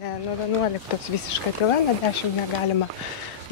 Ne, nuo 11 visiškai tyla, nuo 10 negalima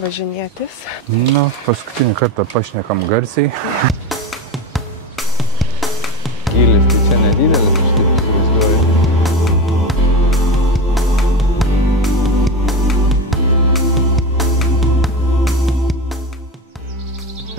važinėtis. Nu, paskutinį kartą pašnekam garsiai. Gylis tai čia nedidelis, aš taip įsivaizduoju.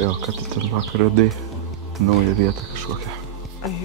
Jo, ką tu ten vakar radai? Naują vietą kažkokią.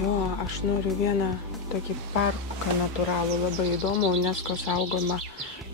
Jo, aš noriu vieną tokį parką natūralų, labai įdomų, UNESCO saugomą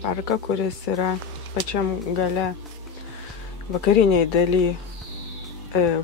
parką, kuris yra pačiam gale vakariniai daly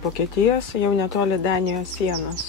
Vokietijos, jau netoli Danijos sienos.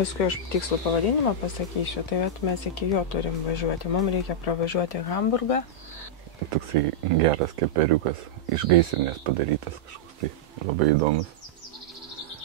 Paskui aš tikslų pavadinimą pasakysiu, tai mes iki jo turim važiuoti. Mums reikia pravažiuoti Hamburgą. Toksai geras keperiukas, iš gaisrinės padarytas kažkoks, tai labai įdomus.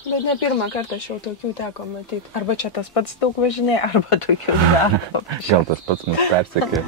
Bet ne pirmą kartą aš jau tokių teko matyti. Arba čia tas pats daug važinėja, arba tokių daro. Gal tas pats mus persekė.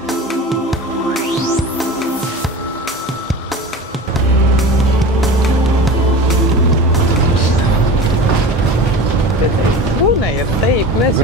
Būna ir taip, mes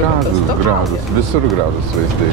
Gražus, visur gražus vaizdai.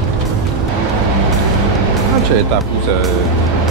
Na, čia į tą pusę,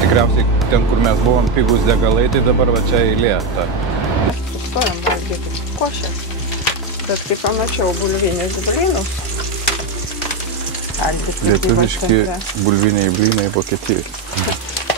tikriausiai ten, kur mes buvom pigus degalai, tai dabar va čia eilė. Sustojom valgyti košės. Bet kai pamačiau bulvinius blynus, lietuviški bulviniai blynai Vokietijai.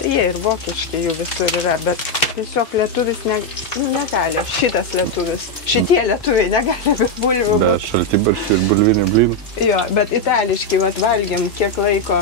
Jie ir vokiški jų visur yra, bet tiesiog lietuvis negali. Šitas lietuvis, šitie lietuviai negali be bulvių. Be šaltibarščių ir bulvinių blynų. Jo, bet itališkai valgėm kiek laiko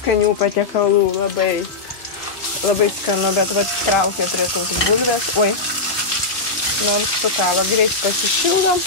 skanių patiekalų, labai skanu, bet traukia prie tos bulvės. Oi, nors sukavo, greit pasišildom,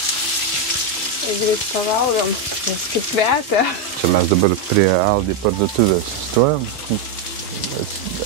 greit pavalgom, nes kaip kvepia. Čia mes dabar prie Aldi parduotuvės sustojom.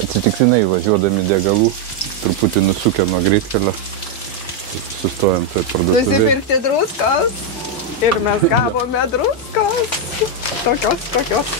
Atsitiktinai važiuodami degalų, truputį nusukę nuo greitkelio, sustojom toj parduotuvėje. Nusipirkti druskos ir mes gavome druskos. Tokios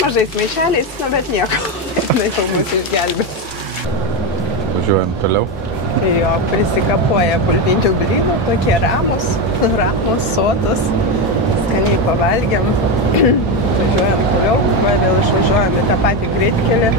mažais maišeliais, bet nieko. Jinai jau mus išgelbės. Važiuojam toliau. Jo, prisikapoja bulvinių blynų, tokie ramus, sotus. Skaniai pavalgiam. Važiuojam toliau, vėl išvažiuojam į tą patį greitkelį.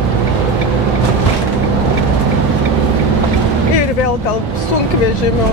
Ir vėl gal sunkvežimių,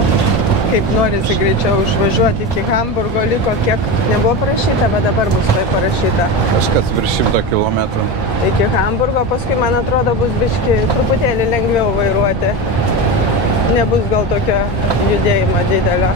kaip norisi greičiau išvažiuoti iki Hamburgo, liko kiek nebuvo parašyta, bet dabar bus tai parašyta. Kažkas virš 100 kilometrų. Iki Hamburgo, paskui, man atrodo, bus biški truputėlį lengviau vairuoti. Nebus gal tokio judėjimo didelio.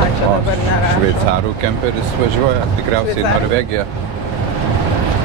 Čia dabar nėra. Šveicarų kemperis važiuoja, tikriausiai į Norvegiją.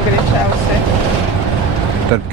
Greičiausiai. Tarp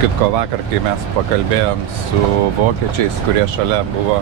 kitko vakar, kai mes pakalbėjom su vokiečiais, kurie šalia buvo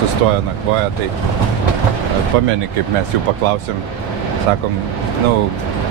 sustoję nakvoję, tai pameni, kaip mes jų paklausėm, sakom,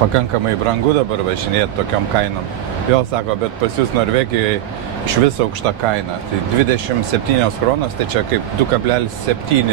pakankamai brangu dabar važinėti tokiom kainom. Jo, sako, bet pas jūs Norvegijoje iš viso aukšta kaina. Tai 27 kronos, tai čia kaip 2,7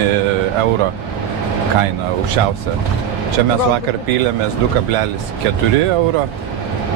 euro kaina aukščiausia. Čia mes vakar pylėmės 2,4 euro,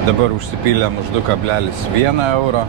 dabar užsipylėm už 2,1 euro,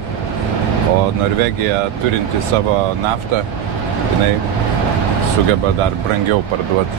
o Norvegija turinti savo naftą, jinai sugeba dar brangiau parduoti.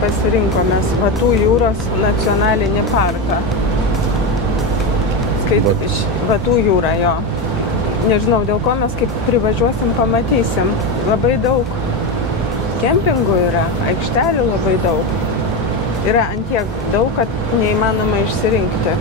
Pasirinkomės Vatų jūros nacionalinį parką. Skaitot iš Vatų jūrą, jo. Nežinau, dėl ko mes kaip privažiuosim, pamatysim. Labai daug kempingų yra, aikštelių labai daug. Yra antiek daug, kad neįmanoma išsirinkti.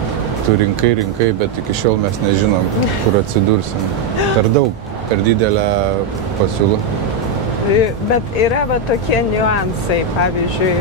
Tu rinkai, bet iki šiol mes nežinom, kur atsidursim. Per daug, per didelę pasiūlą. Bet yra tokie niuansai, pavyzdžiui,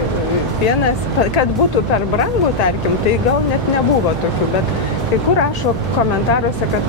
vienas, kad būtų per brangu, tarkim, tai gal net nebuvo tokių, bet kai kur rašo komentaruose, kad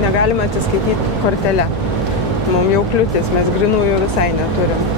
negalima atsiskaityti kortelę. Mums jau kliūtis, mes grynųjų visai neturim.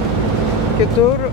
Kitur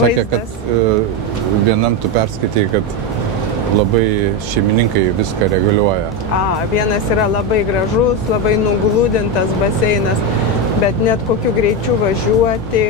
Sakė, kad vienam tu perskaitėjai, kad labai šeimininkai viską reguliuoja. Vienas yra labai gražus, labai nuglūdintas baseinas, bet net kokiu greičiu važiuoti,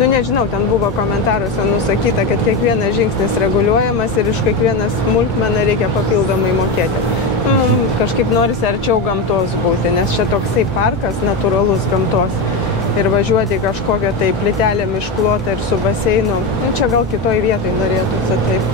nežinau, ten buvo komentaruose nusakyta, kad kiekvienas žingsnis reguliuojamas ir iš kiekvienas smulkmeną reikia papildomai mokėti. Kažkaip norisi arčiau gamtos būti, nes čia toksai parkas natūralus gamtos. Ir važiuoti kažkokią tai plytelę išklotą ir su baseinu. Čia gal kitoj vietoj norėtųsi taip.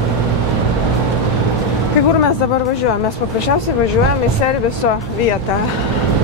Kai kur mes dabar važiuojam? Mes paprasčiausiai važiuojam į serviso vietą.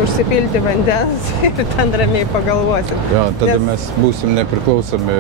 Užsipilti vandens ir ten ramiai pagalvosim. Jo, tada mes būsim nepriklausomi,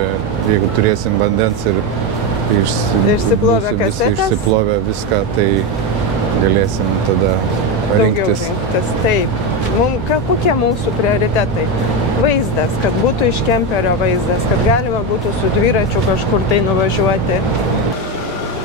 jeigu turėsim vandens ir išsiplovę viską, tai galėsim tada rinktis. Taip. Kokie mūsų prioritetai? Vaizdas, kad būtų iš kemperio vaizdas, kad galima būtų su dviračiu kažkur tai nuvažiuoti.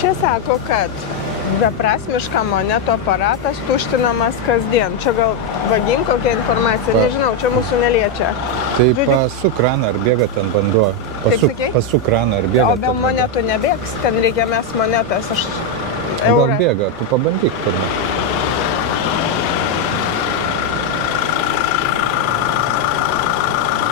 Čia sako, kad beprasmiška monetų aparatas tuštinamas kasdien. Čia gal vagim kokia informacija, nežinau, čia mūsų neliečia. Tai pasuk kraną ar bėga ten vanduo. Pasuk kraną ar bėga. O be monetų nebėgs, ten reikia mes monetas. Gal bėga, tu pabandyk pirmą.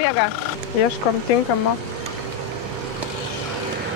Bėga. Ieškom tinkamo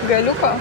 galiuko.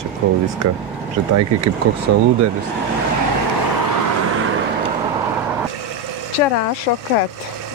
Čia kol viską pritaikai kaip koks aludėlis. Čia rašo, kad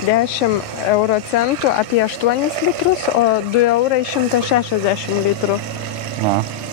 10 euro centų apie 8 litrus, o 2 eurai 160 litrų.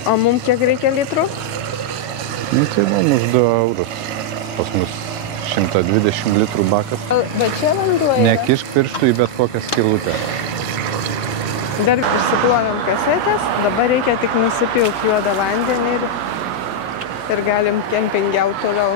O mums kiek reikia litrų? Tai mums už 2 eurus. Pas mus 120 litrų bakas. Bet čia vanduo yra. Nekišk pirštų į bet kokią skylutę. Dar išsiplovėm kasetės, dabar reikia tik nusipilti juodą vandenį ir galim kempingiauti toliau.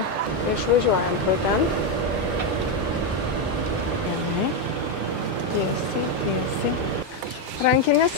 Išvažiuojam pro ten. Tiesiai. Rankinis?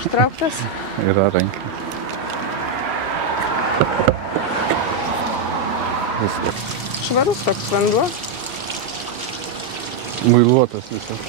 Ištrauktas? Yra rankinis. Viskas. Švarus toks vanduo. Muiluotas visas.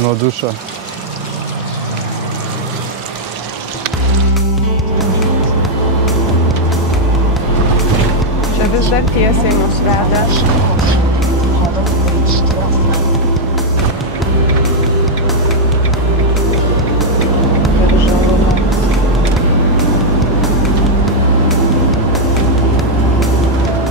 Nuo dušo. Čia vis dar tiesiai mus veda.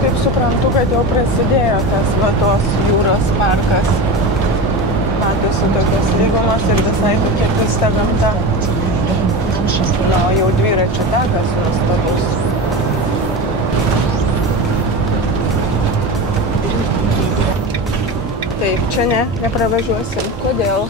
Taip suprantu, kad jau prasidėjo tas Vatos jūros parkas. Matosi tokios lygumos ir visai tokia keista gamta. Na, jau dviračių takas nuostabus. Taip, čia nepravažiuosim. Kodėl?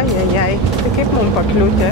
Ajajai, tai kaip mums pakliūti?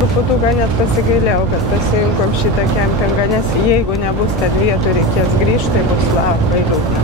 Truputuką net pasigailėjau, kad pasirinkom šitą kempingą, nes jeigu nebus tad vietų reikės grįžti, tai bus labai liūdna.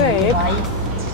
Taip.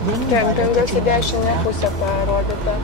Kempingas į dešinę pusę parodyta.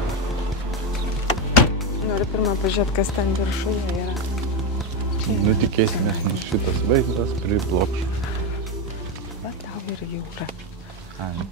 Noriu pirmą pažiūrėti, kas ten viršuje yra. Nu tikėsimės, nes šitas vaizdas priblokš. Va tau ir jūra.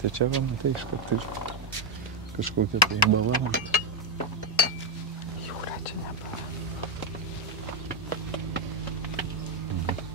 Tai čia va, matai, kažkokia tai balant. Jūra čia nebava.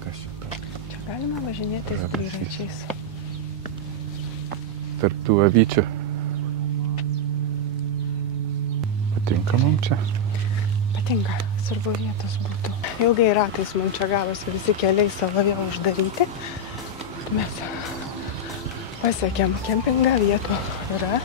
Kas čia per? Čia galima važinėtis dviračiais. Tarp tų avyčių. Patinka mums čia? Patinka, svarbu vietos būtų. Ilgai ratais mums čia gavosi visi keliai saloje uždaryti. Mes pasiekėm kempingą, vietų yra.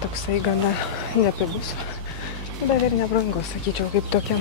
Toksai gana nepigus, bet ir nebrangus, sakyčiau, kaip tokiam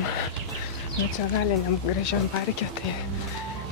nacionaliniam gražiam parke, tai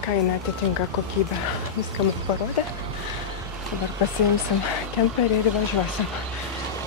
kaina atitinka kokybę. Viską mums parodė. Dabar pasiimsim kemperį ir važiuosim.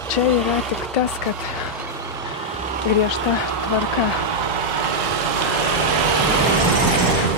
Čia yra tik tas, kad griežta tvarka.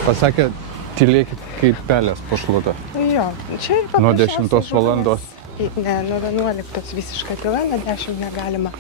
Pasakė, tylėkit kaip pelės po šluota. Jo, čia ir nuo 10 valandos. Ne, nuo 11 visiška tyla, nuo 10 negalima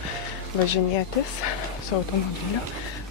važinėtis su automobiliu.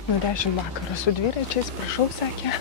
Nuo 10 vakaro su dviračiais, prašau, sakė.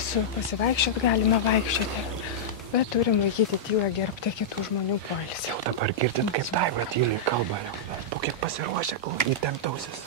Su pasivaikščiot galima vaikščioti. Bet turim laikyti tylą, gerbti kitų žmonių poilsį. Jau dabar girdit, kaip Daiva tyliai kalba. Po kiek pasiruošę, įtemptausis.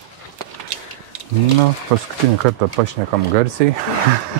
Nu, paskutinį kartą pašnekam garsiai.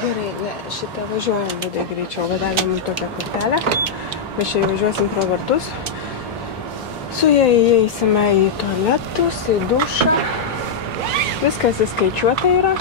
Gerai, ne, šitą važiuojam vidai greičiau. Vadavėm tokią kortelę. Mes čia važiuosim pro vartus. Su jie įeisime į tualetus, į dušą. Viskas įskaičiuota yra.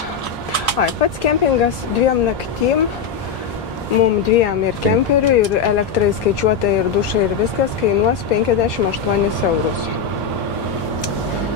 Pats kempingas 2 naktim. Mum 2 ir kemperių, ir elektra įskaičiuota, ir dušai, ir viskas kainuos 58 eurus.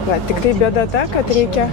Va, tik tai bėda ta, kad reikia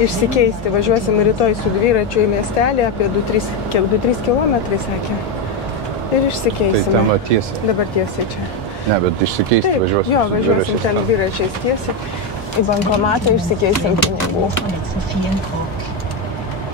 išsikeisti. Važiuosim rytoj su dviračiu į miestelį apie 2-3 kilometrai, sakė. Ir išsikeisime. Tai ten va tiesiai. Dabar tiesiai čia. Ne, bet išsikeisti važiuosim jo, su važiuosim ten dviračiais tiesiai. Į bankomatą išsikeisim pinigų.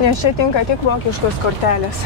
Nes čia tinka tik vokiškos kortelės.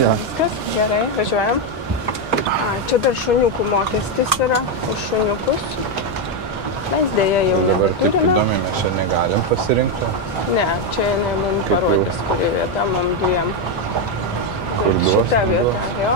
Ja. Viskas, gerai, važiuojam. Čia dar šuniukų mokestis yra už šuniukus. Mes dėja jau Dabar taip nebeturime. įdomiai, mes čia negalim pasirinkti. Ne, čia jinai mums parodys, kuri vieta, mums 2. Kur duos? Šita vieta, jo.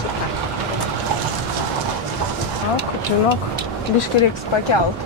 Šita. Žinok, biškį reiks pakelt.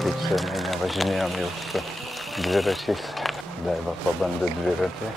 Kaip seniai nevažinėjom jau su dviračiais. Daiva pabandė dviratį.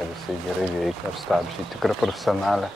Ar jisai gerai veikia, ar stabdžiai tikra profesionalė.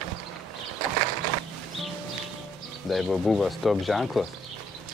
Daiva buvo stop ženklas,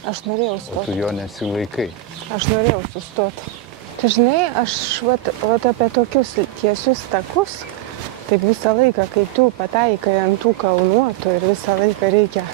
Aš norėjau tu stoti. jo nesilaikai. Aš norėjau sustoti. Tai žinai, aš vat apie tokius tiesius takus, taip visą laiką, kai tu pataikai ant tų kalnuotų ir visą laiką reikia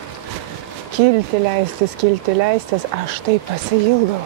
kilti, leistis, aš taip pasiilgau.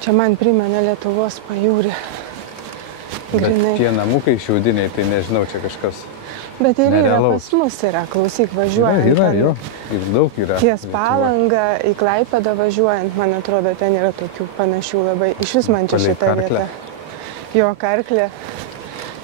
Čia man primena Lietuvos pajūrį. Bet tie namukai šiaudiniai, tai nežinau, čia kažkas Bet ir yra nerealaus. pas mus yra, klausyk, važiuojant. Yra, ten jo, ir daug yra. Ties Lietuvoj. Palangą, į Klaipėdą važiuojant, man atrodo, ten yra tokių panašių labai. Iš vis man čia Palei šita Karklę. vieta. Jo, Karklė.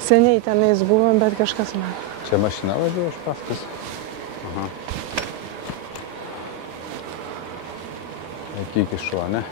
Seniai tenais buvom, bet kažkas man. Čia mašina važiuoja iš paskos. Aha. Eik į šonę.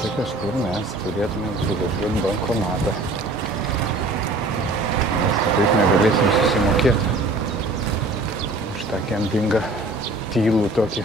Čia kažkur mes turėtume privažiuoti bankomatą. Mes taip negalėsim susimokėti už tą kempingą tylų tokį.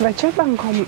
Bet čia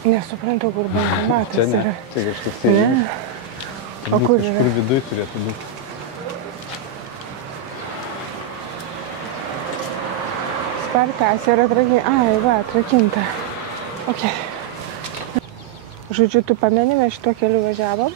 nesuprantu, kur bankomatas Čia ne, yra. čia kažkas Ne? sėdi. O kur yra? Kažkur viduj turėtų būti. Sparkas yra atrakinta. Ai, va, atrakinta. Ok. Žodžiu, tu pameni, mes šito keliu važiavom?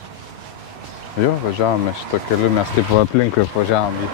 Jo, važiavome šito keliu, mes taip va aplinkui važiavom jį.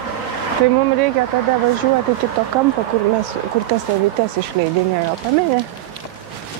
Tai mums reikia tada važiuoti kito kampo, kur tas avytes išleidinėjo. Pameni?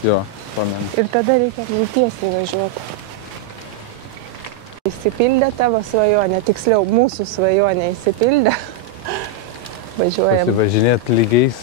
Jo, pamenu. Ir tada reikia tiesiai važiuoti. Įsipildė tavo svajonė, tiksliau mūsų svajonė įsipildė. Važiuojam Pasivažinėti lygiais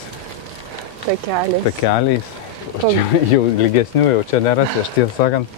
takeliais. takeliais. O čia jau lygesnių jau čia nerasi. Aš tiesą sakant,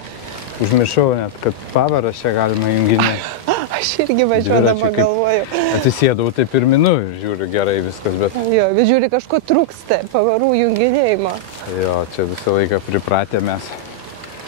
užmiršau net, kad pavaras čia galima junginėti. Aš irgi važiuodama Dviračiai kaip- galvoju. Atsisėdau taip ir minu ir žiūriu gerai viskas, bet Jo, bet žiūri, kažko trūksta, pavarų junginėjimo. jo, čia visą laiką pripratę mes.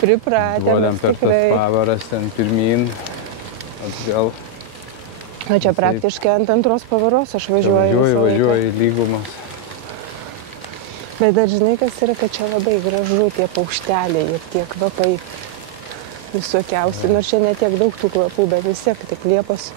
Pripratę Duodam mes per tas tikrai. pavaras ten pirmyn, atgal. O čia praktiškai ant antros pavaros aš važiuoju. visą laiką. Važiuoju į lygumas. Bet dar žinai, kas yra, kad čia labai gražu tie paukšteliai ir tie kvapai visokiausi. Nors čia ne tiek daug tų kvapų, bet vis tiek tik liepos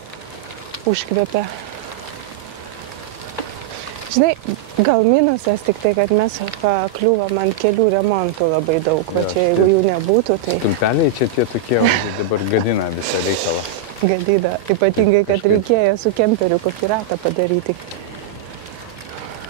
užkvepia. Žinai, gal minusas tik tai, kad mes pakliūvam ant kelių remontų labai daug. Va Jo, čia jeigu jų nebūtų, tai Stulpeliai čia tie tokie, o dabar gadina visą reikalą. gadyda. Ypatingai, kad Kažkaip. reikėjo su kemperiu kokį ratą padaryti.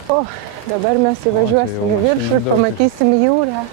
O, dabar mes įvažiuosim jau į viršų mašinų ir daug. pamatysim jūrą.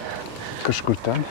Kažkur ten.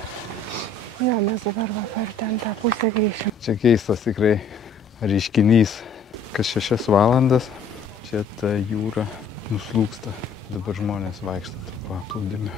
Jo, mes dabar va per ten tą pusę grįšim. Čia keistas tikrai reiškinys. Kas 6 valandas čia ta jūra nuslūksta. Dabar žmonės vaikšto paplūdimiu.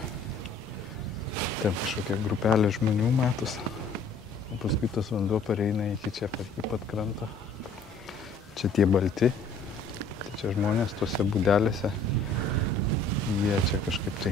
Ten kažkokia grupelė žmonių matos. O paskui tas vanduo pareina iki čia pat krantą. Čia tie balti. Tai čia žmonės tuose būdelėse. Jie čia kažkaip tai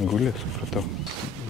guli, supratau.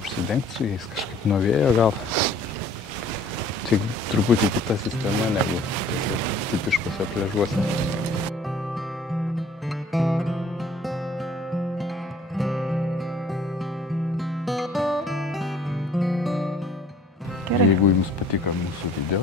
Užsidengti su jais kažkaip nuo vėjo gal. Čia truputį kita sistema negu tipiškose pliažuose. Gerai. Jeigu jums patiko mūsų video,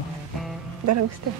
Dar anksti.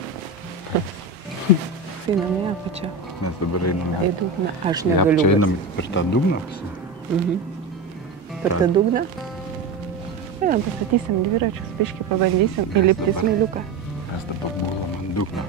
Einam į apačią. mes dabar einame. Į dugną. Aš Čia negaliu. einam per tą dugną. Per tą dugną? Einam, pastatysim dviračius, biškį pabandysim įlipti į smėliuką. Mes dabar buvom ant dugno.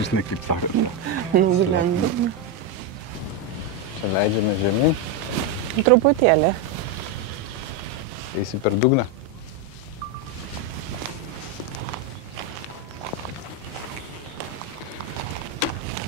Žinai, kaip sakant. Nugulę ant dugno. Čia leidžiame žemyn. Truputėlį. Eisi per dugną.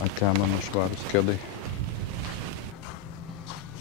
Ate mano švarūs kėdai.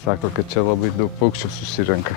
Sako, kad čia labai daug paukščių susirenka.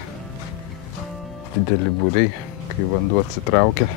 Dideli būriai, kai vanduo atsitraukia,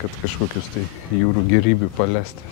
kad kažkokius tai jūrų gėrybių palesti.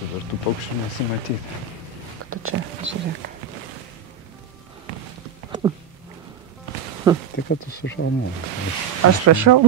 Dabar tų paukščių nesimatyti. Tu čia, žiūrėk. Tai kad tu su šalmu. Aš prašau.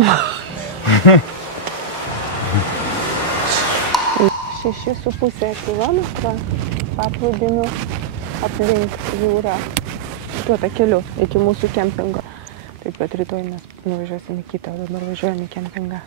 6,5 kilometro paplūdimiu aplink jūrą. Tuo takeliu iki mūsų kempingo. Taip pat rytoj mes nuvažiuosim į kitą, o dabar važiuojam į kempingą.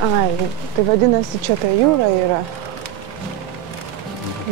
Ai, tai vadinasi, čia ta jūra yra.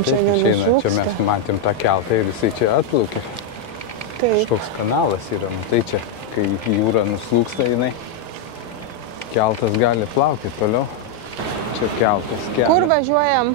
Čia nenuslūksta. Čia mes matėm tą keltą ir jisai čia atplaukė. Taip. Kažkoks kanalas yra, tai čia, kai jūra nuslūksta, jinai keltas gali plaukti toliau. Čia keltas kelias. Kur važiuojam?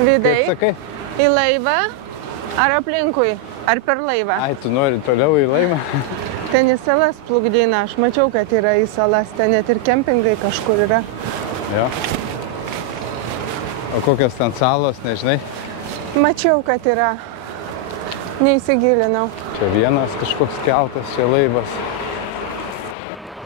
Vidai? Kaip sakai? Į laivą? Ar aplinkui? Ar per laivą? Ai, tu nori toliau į laivą? Ten į salas plukdyna. Aš mačiau, kad yra į salas. Ten net ir kempingai kažkur yra. Jo. O kokios ten salos, nežinai? Mačiau, kad yra. Neįsigilinau. Čia vienas kažkoks keltas, čia laivas.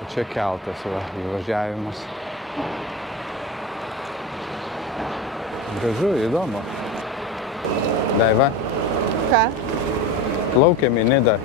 O čia keltas, va, įvažiavimas. Gražu, įdomu. Daiva, Ką? plaukiam į Nidą.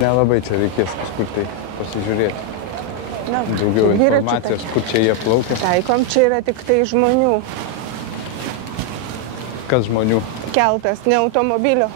Nelabai čia reikės kažkur tai pasižiūrėti. Na, Daugiau dviračių informacijos, kur čia jie plaukia. Taikom, čia yra tik tai žmonių Kas žmonių? keltas, ne automobilio.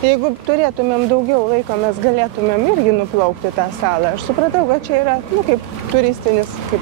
Jeigu turėtumėm daugiau laiko, mes galėtumėm irgi nuplaukti tą salą. Aš supratau, kad čia yra, kaip turistinis, kaip...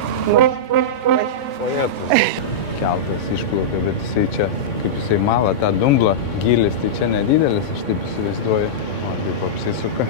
Keltas išplaukia, bet jisai čia, kaip jisai mala tą dumblą, gylis, tai čia nedidelis, aš taip įsivaizduoju. O, taip apsisuka.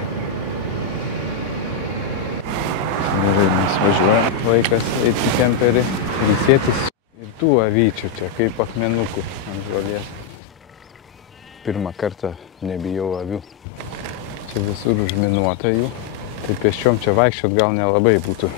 Gerai, mes važiuojam. Laikas eiti į kemperį, ilsėtis. Ir tų avyčių čia, kaip akmenukų ant žolės. Pirmą kartą nebijau avių. Čia visur užminuota jų. Tai pėsčiom čia vaikščiot gal nelabai būtų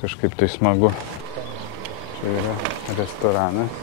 kažkaip tai smagu. Čia yra restoranas.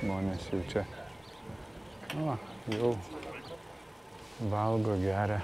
Žmonės jau čia jau valgo, geria.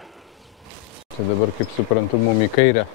Čia dabar, kaip suprantu, mum į kairę.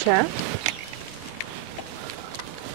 Čia?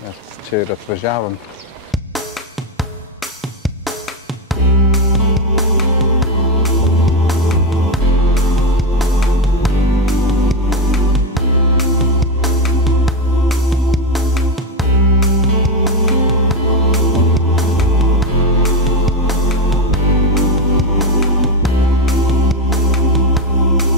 Mes čia ir atvažiavom.